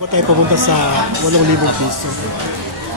Ba't tayo pumunta sa 8,000 piso?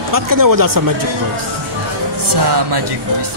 Ba't ka nawala sa Magic Voice? Sa Magic Voice,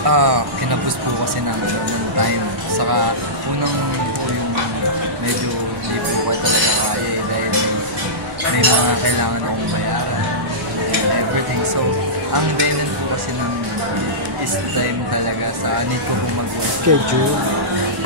kinapos po kasi namin ng time. Saka unang po yung medyo hindi po talaga kaya dahil may mga kailangan akong bayaran and everything. So, ang payment po kasi ng is time talaga sa need ko po mag-work. Schedule?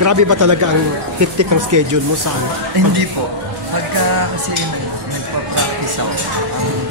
Grabe ba talaga ang hectic ng schedule mo sa ano? Hindi po. Pagka kasi nagpa-practice ako,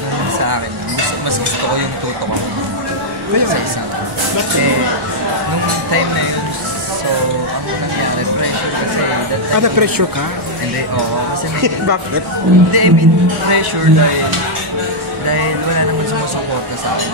ang sa akin, mas gusto ko yung tutok ako sa isang. Nung time na yun, so, ang nangyari, pressure kasi. Na-pressure ka? Hindi, oo. Kasi may... Bakit? Hindi, I mean, pressure dahil wala naman sumusuporta sa akin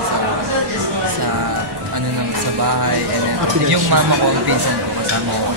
sa bahay. And yung mama ko, ang pinsan ko, kasama ko.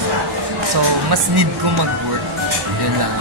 So, mas need ko mag-work. Yun lang.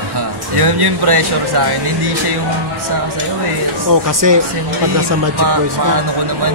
Yung pressure sa akin, hindi siya yung sa'yo eh. Oo, kasi pag nasa Magic Voice ka, maano ko naman,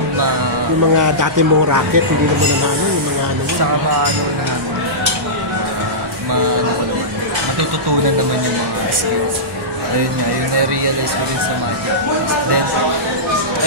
yung mga dati mong racket, hindi naman na ano, yung mga ano mo. Saka maano na matututunan naman yung mga skills. Ayun nga, yung na-realize ko rin sa Magic Voice. Then,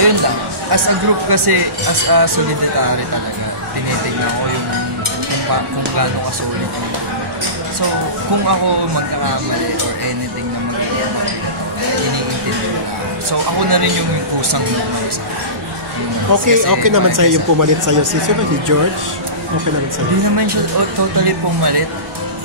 ayun lang. As a group kasi, as a solidary talaga, tinitignan ko yung kung gaano ka-solid yung so, kung ako magkakamali or anything na iniintindi ko. So, ako na rin yung kusang naman sa Okay naman sa'yo yung pumalit sa'yo. Si George, okay naman sa'yo. Hindi naman siya totally pumalit.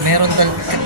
Meron talaga,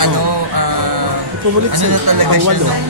na talaga siya nung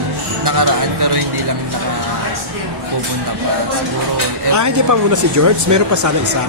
nakaraan pero hindi lang nakapupunta pa. Siguro, hindi pa muna si George. Meron pa sana isa.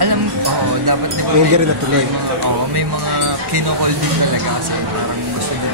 Alam, dapat di ba hindi rin natuloy. May mga kinokol din talaga kasi parang gusto nyo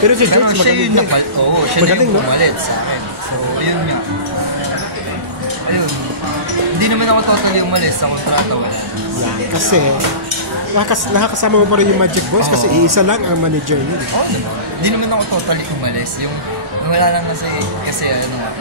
pero si George magaling din. Siya magaling, yung pumalit sa akin. So, yun nga. Ayun. Hindi naman ako totally umalis sa kontrata. Kasi, nakakasama mo pa rin yung Magic Voice kasi iisa lang ang manager niyo. Hindi naman ako totally umalis. Yung wala lang kasi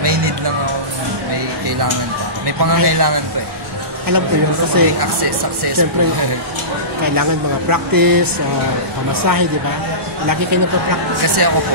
may need lang ako, may kailangan pa. May pangangailangan pa eh. Alam ko yun kasi success. Siyempre, kailangan mga practice, pamasahe, di ba? Lagi kayo nagpa-practice. Kasi ako po,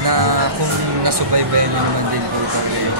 na kung nasubaybayan nyo naman din po yung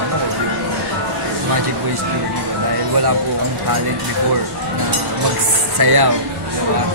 Magic Voice Studio dahil wala po ang talent before na magsayaw. Diba?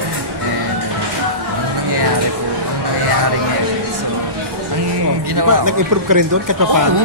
And ang nangyayari ngayon. So, ang ginawa diba, nag-improve ka rin doon kahit pa paano?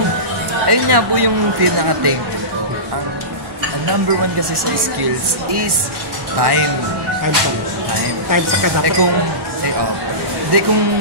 Ayun nga po yung pinaka-thing. Ang number one kasi sa skills is time. Time sa kadapat.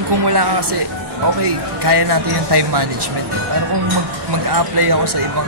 Kung wala ka kasi, okay, kaya natin yung time management. Pero kung mag-apply ako sa ibang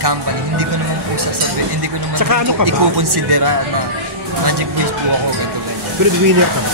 company, hindi ko naman po sasabihin, hindi ko naman ikukonsidera na Magic Voice po ako, ganito. Breadwinner ka ba?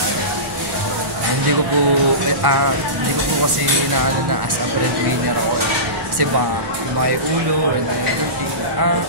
Hindi ko po kasi inaano na as a breadwinner ako. Kasi ba, makikulo,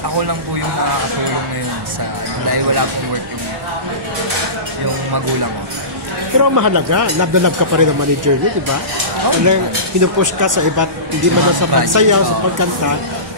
ako lang po yung nakakatulong ngayon dahil wala pong work yung magulang ko. Pero ang mahalaga, love na love ka pa rin ang manager niyo, di ba? Pinupush ka sa iba't, hindi man lang sa pagsayaw, sa pagkanta,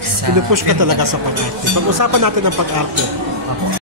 pinupush ka talaga sa pag-arte. Pag-usapan natin ang pag-arte.